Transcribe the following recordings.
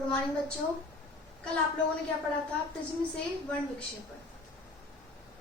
Good morning बच्चों। कल आप लोगों ने क्या पढ़ा था? प्रिज्म से वर्ण विक्षेपण।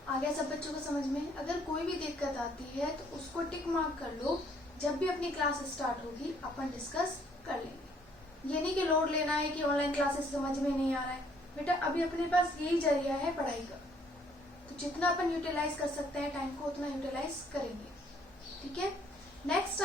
आ गया सब बच्चों को समझ में? अगर कोई भी दिक्कत आती है तो उसको टिक मार्क कर लो। जब भी अपनी क्लास स्टार्ट होगी अपन डिस्कस कर लेंगे। ये नहीं कि लोड लेना है कि ऑनलाइन क्लासेस समझ में नहीं आ रहा है। बेटा अभी अपने पास यही जरिया है पढ़ाई का, तो जितना अपन यूटिलाइज कर सकते हैं टाइम को उतना यूटिलाइज करेंगे। ठीक है। नेक्स्ट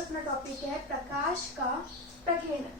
अपना टॉपिक है प्रकाश का प्रकीर्णन।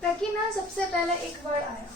प्रकीर्णन सबसे पहले एक वर्ड आया।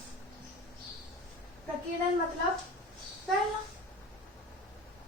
प्रकीर्णन मतलब फैलना।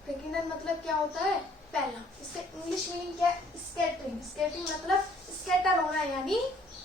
प्रकीर्णन मतलब क्या होता है? फैलना। इसका इंग्लिश मीनिंग क्या है? स्कैटरिंग। स्कैटरिंग मतलब स्कैटर होना यानी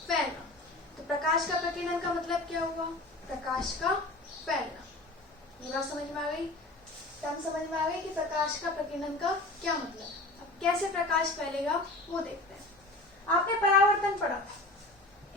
फैलना। तो प्रकाश का प्रकीर्णन का मतलब क्या हुआ? प्रकाश का फैलना। ये बात समझ में आ गई? टर्म समझ में आ गई कि प्रकाश का प्रकीर्णन का क्या मतलब है। अब कैसे प्रकाश फैलेगा वो देखते हैं। आपने परावर्तन पढ़ा था।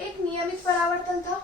एक नियमित परावर्तन था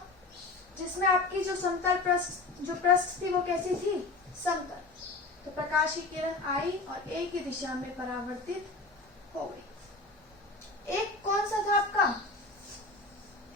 जिसमें आपकी जो समतल पृष्ठ थी वो कैसी थी? समतल। तो प्रकाश की किरण आई और एक ही दिशा में परावर्तित हो गई। एक कौन सा था आपका?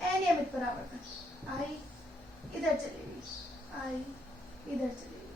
अनियमित परावर्तन। आई इधर चलेगी, आई इधर चलेगी,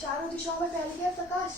चारों दिशाओं में फैल गया प्रकाश।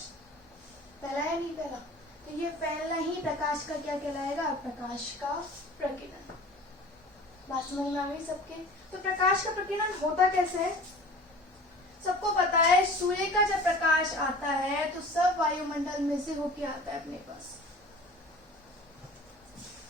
फैला है नहीं फैला? तो ये फैलना ही प्रकाश का क्या कहलाएगा? प्रकाश का प्रकीर्णन। बात समझ में आ गई सबके? तो प्रकाश का प्रकीर्णन होता कैसे है? सबको पता है सूर्य का जब प्रकाश आता है तो सब वायुमंडल में से होके आता है अपने पास।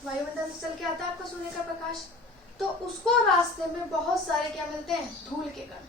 वायुमंडल से चल के आता है आपका सूर्य का प्रकाश। तो उसको रास्ते में बहुत सारे क्या मिलते हैं? धूल के कण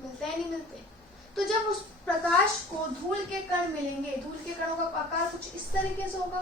मिलते हैं, नहीं मिलते? तो जब उस प्रकाश को धूल के कण मिलेंगे, धूल के कणों का आकार कुछ इस तरीके से होगा।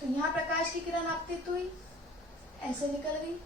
तो यहाँ प्रकाश की किरण आपतित हुई, ऐसे निकल गई,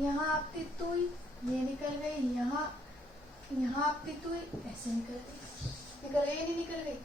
यहाँ आपतित हुई, ये निकल गई, यहाँ आपतित हुई, ऐसे निकल गई। निकल गई नहीं निकल गई?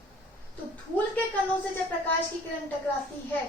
तो धूल के कणों से जब प्रकाश की किरण टकराती है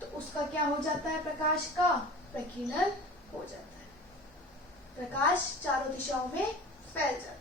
तो उसका क्या हो जाता है? प्रकाश का प्रकीर्णन हो जाता है। प्रकाश चारों दिशाओं में फैल जाता है।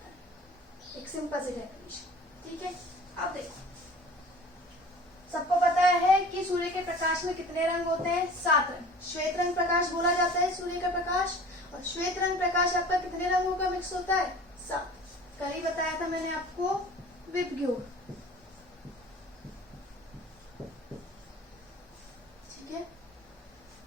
एक सिंपल सी डेफिनेशन। ठीक है। अब देखो, सबको पता है कि सूर्य के प्रकाश में कितने रंग होते हैं? 7 रंग। श्वेत रंग प्रकाश बोला जाता है सूर्य का प्रकाश। और श्वेत रंग प्रकाश आपका कितने रंगों का मिक्स होता है? 7। कल ही बताया था मैंने आपको विबग्योर। ठीक है।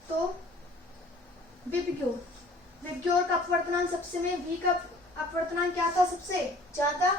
तो विबग्योर का अपवर्तनांक सबसे में वी का अपवर्तनांक क्या था? सबसे ज्यादा।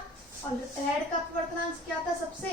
और रेड का अपवर्तनांक क्या था? सबसे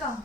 कम।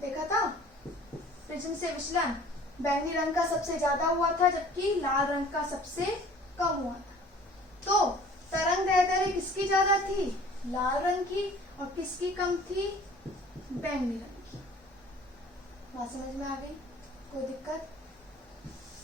देखा था प्रिज्म से विचलन बैंगनी रंग का सबसे ज्यादा हुआ था जबकि लाल रंग का सबसे कम हुआ था। तो तरंग दैर्ध्य किसकी ज्यादा थी? लाल रंग की। और किसकी कम थी? बैंगनी रंग की। बात समझ में आ गई? कोई दिक्कत?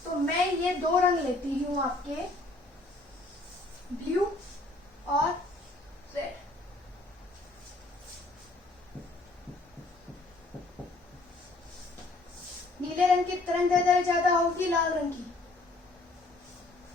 तो मैं ये 2 रंग लेती हूँ आपके, ब्लू और रेड। नीले रंग की तरंग दैर्ध्य ज्यादा होगी लाल रंग की।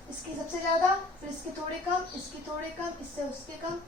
इसकी सबसे ज्यादा, फिर इसकी थोड़ी कम, इसकी थोड़ी कम, इससे उसके कम।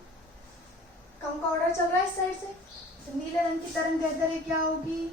कम का ऑर्डर चल रहा है इस साइड से। तो नीले रंग की तरंग दैर्ध्य क्या होगी?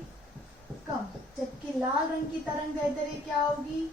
कम। जबकि लाल रंग की तरंग दैर्ध्य क्या होगी?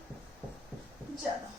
ज्यादा।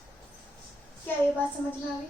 क्या ये बात समझ में आ गई?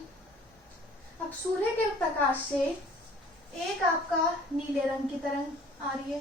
अब सूर्य के प्रकाश से एक आपका नीले रंग की तरंग आ रही है।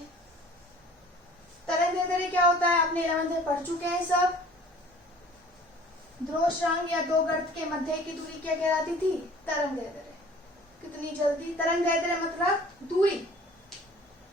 तरंग दैर्ध्य क्या होता है? आपने 11th में पढ़ चुके हैं सब। ध्रुव या 2 गर्त के मध्य की दूरी क्या कहलाती थी? तरंग दैर्ध्य। कितनी जल्दी? तरंग दैर्ध्य मतलब दूरी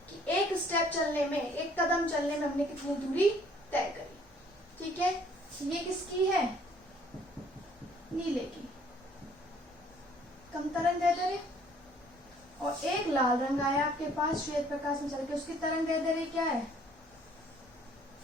कि एक स्टेप चलने में, एक कदम चलने में हमने कितनी दूरी तय करी। ठीक है। ये किसकी है? नीले की, कम तरंग दैर्ध्य। और एक लाल रंग आया आपके पास श्वेत प्रकाश में चल के, उसकी तरंग दैर्ध्य क्या है?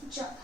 ज्यादा।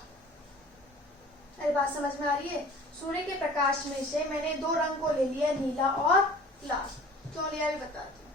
अरे बात समझ में आ रही है? सूर्य के प्रकाश में से मैंने 2 रंग को ले लिया, नीला और लाल। क्यों लिया भी बताती हूँ।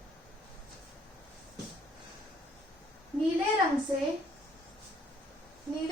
नीले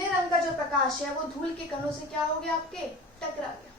रंग का जो प्रकाश है वो धूल के कणों से क्या हो गया? आपके टकरा गया।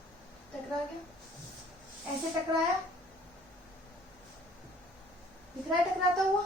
ऐसे टकराया, दिख रहा है टकराता हुआ?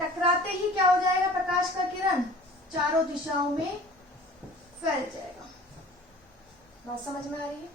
टकराते ही क्या हो जाएगा? प्रकाश का किरण चारों दिशाओं में फैल जाएगा। बात समझ में आ रही है?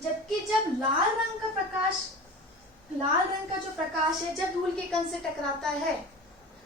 जबकि जब लाल रंग का जो प्रकाश है जब धूल के कण से टकराता है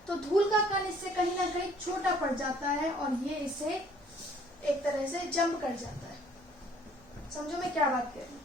तो धूल का कण इससे कहीं ना कहीं छोटा पड़ जाता है और ये इसे एक तरह से जंप कर जाता है। समझो मैं क्या बात कर रही हूँ।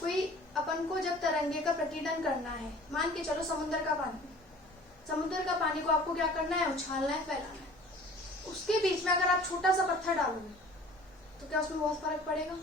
कोई अपन को जब तरंगे का प्रकीर्णन करना है, मान के चलो समुद्र का पानी को आपको क्या करना है, उछालना है, फैलाना है। उसके बीच में अगर आप छोटा सा पत्थर डालोगे तो क्या उसमें बहुत फर्क पड़ेगा?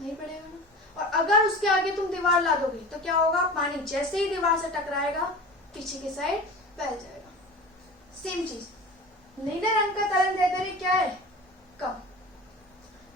नहीं पड़ेगा ना। और अगर उसके आगे तुम दीवार ला दोगे तो क्या होगा, पानी जैसे ही दीवार से टकराएगा पीछे की साइड फैल जाएगा। सेम चीज, नीले रंग का तरंग दैर्ध्य क्या है, कम।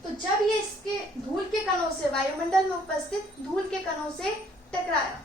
तो जब ये इसके धूल के कणों से, वायुमंडल में उपस्थित धूल के कणों से टकराया,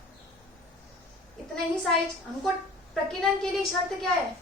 इतने ही साइज, हमको प्रकीर्णन के लिए शर्त क्या है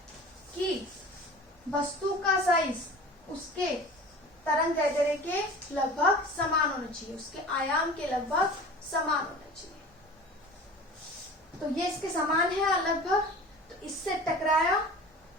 कि वस्तु का साइज उसके तरंग दैर्ध्य के लगभग समान होना चाहिए, उसके आयाम के लगभग समान होना चाहिए। तो ये इसके समान है लगभग, तो इससे टकराया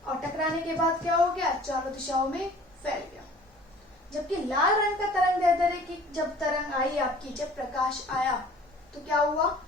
और टकराने के बाद क्या हो गया, चारों दिशाओं में फैल गया। जबकि लाल रंग का तरंग दैर्ध्य की जब तरंग आई आपकी, जब प्रकाश आया तो क्या हुआ,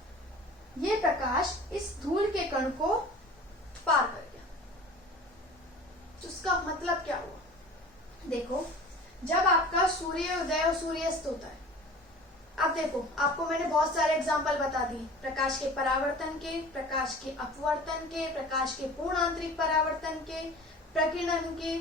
ये प्रकाश इस धूल के कण को पार कर गया। तो उसका मतलब क्या हुआ, देखो जब आपका सूर्योदय और सूर्यास्त होता है, अब देखो आपको मैंने बहुत सारे एग्जाम्पल बता दिए, प्रकाश के परावर्तन के, प्रकाश के अपवर्तन के, प्रकाश के पूर्ण आंतरिक परावर्तन के, प्रकीर्णन के,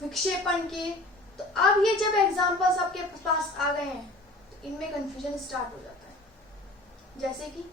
विक्षेपण के। तो अब ये जब एग्जाम्पल्स आपके पास आ गए हैं तो इनमें कंफ्यूजन स्टार्ट हो जाता है। जैसे कि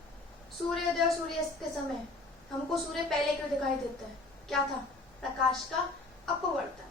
सूर्योदय और सूर्यास्त के समय हमको सूर्य पहले क्यों दिखाई देता है, क्या था, प्रकाश का अपवर्तन।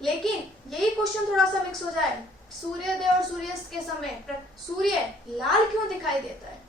लेकिन यही क्वेश्चन थोड़ा सा मिक्स हो जाए, सूर्योदय और सूर्यास्त के समय सूर्य लाल क्यों दिखाई देता है,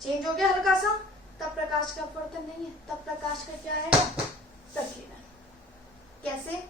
चेंज हो गया हल्का सा, तब प्रकाश का अपवर्तन नहीं है, तब प्रकाश का क्या है, प्रकीर्णन। कैसे,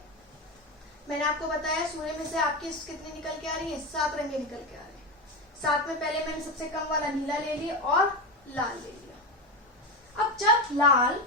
मैंने आपको बताया सूर्य में से आपकी कितनी निकल के आ रही है, 7 रंगे निकल के आ रही है। 7 में पहले मैंने सबसे कम वाला नीला ले लिया और लाल ले लिया। अब जब लाल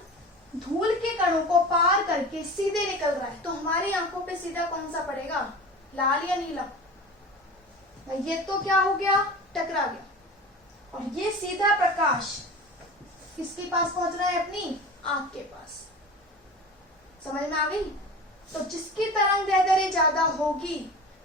धूल के कणों को पार करके सीधे निकल रहा है तो हमारी आंखों पे सीधा कौन सा पड़ेगा, लाल या नीला? ये तो क्या हो गया, टकरा गया। और ये सीधा प्रकाश किसके पास पहुंच रहा है, अपनी आंख के पास। समझ में आ गई? तो जिसकी तरंग दैर्ध्य ज्यादा होगी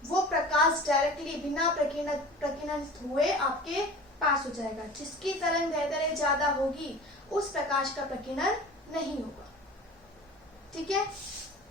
वो प्रकाश डायरेक्टली बिना प्रकीर्णन हुए आपके पास हो जाएगा। जिसकी तरंग दैर्ध्य ज्यादा होगी उस प्रकाश का प्रकीर्णन नहीं होगा। ठीक है,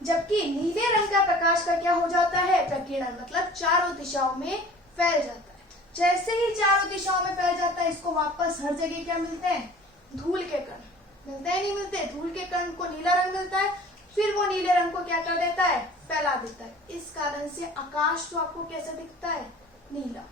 जबकि नीले रंग का प्रकाश का क्या हो जाता है, प्रकीर्णन, मतलब चारों दिशाओं में फैल जाता है। जैसे ही चारों दिशाओं में फैल जाता है इसको वापस हर जगह क्या मिलते हैं, धूल के कण मिलते हैं, नहीं मिलते? धूल के कण को नीला रंग मिलता है, फिर वो नीले रंग को क्या कर देता है, फैला देता है। इस कारण से आकाश तो आपको कैसे दिखता है, नीला,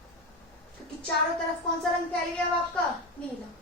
क्योंकि चारों तरफ कौन सा रंग फैल गया आपका, नीला।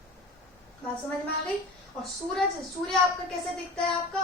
बात समझ में आ गई? और सूर्य आपका कैसे दिखता है, आपका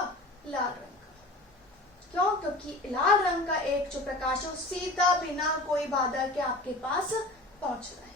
लाल रंग का। क्यों? क्योंकि लाल रंग का एक जो प्रकाश है वो सीधा बिना कोई बाधा के आपके पास पहुंच रहा है।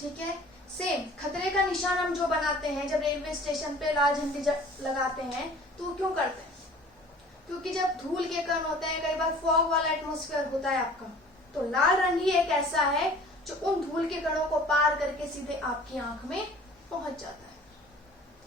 ठीक है, सेम खतरे का निशान हम जो बनाते हैं जब रेलवे स्टेशन पे लाल झंडी लगाते हैं तो क्यों करते हैं, क्योंकि जब धूल के कण होते हैं, कई बार फॉग वाला एटमॉस्फेयर होता है आपका, तो लाल रंग ही एक ऐसा है जो उन धूल के कणों को पार करके सीधे आपकी आंख में पहुंच जाता है।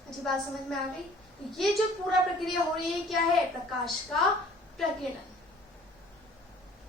अच्छी बात समझ में आ गई? तो ये जो पूरा प्रक्रिया हो रही है क्या है, प्रकाश का प्रकीर्णन।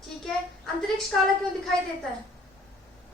ठीक है, अंतरिक्ष काला क्यों दिखाई देता है,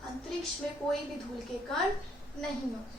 अंतरिक्ष में कोई भी धूल के कण नहीं होते,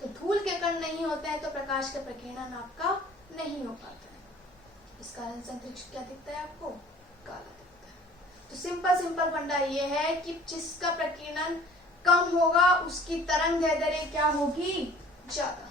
तो धूल के कण नहीं होते हैं तो प्रकाश का प्रकीर्णन आपका नहीं हो पाता है। इस कारण से अंतरिक्ष क्या दिखता है आपको, काला दिखता है। तो सिंपल फंडा ये है कि जिसका प्रकीर्णन कम होगा उसकी तरंग दैर्ध्य क्या होगी, ज्यादा।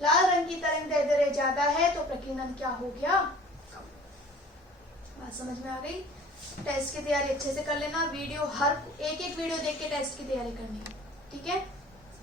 लाल रंग की तरंग दैर्ध्य ज्यादा है तो प्रकीर्णन क्या हो गया, कम। बात समझ में आ गई? टेस्ट की तैयारी अच्छे से कर लेना, वीडियो हर एक वीडियो देख के टेस्ट की तैयारी करनी है। ठीक है।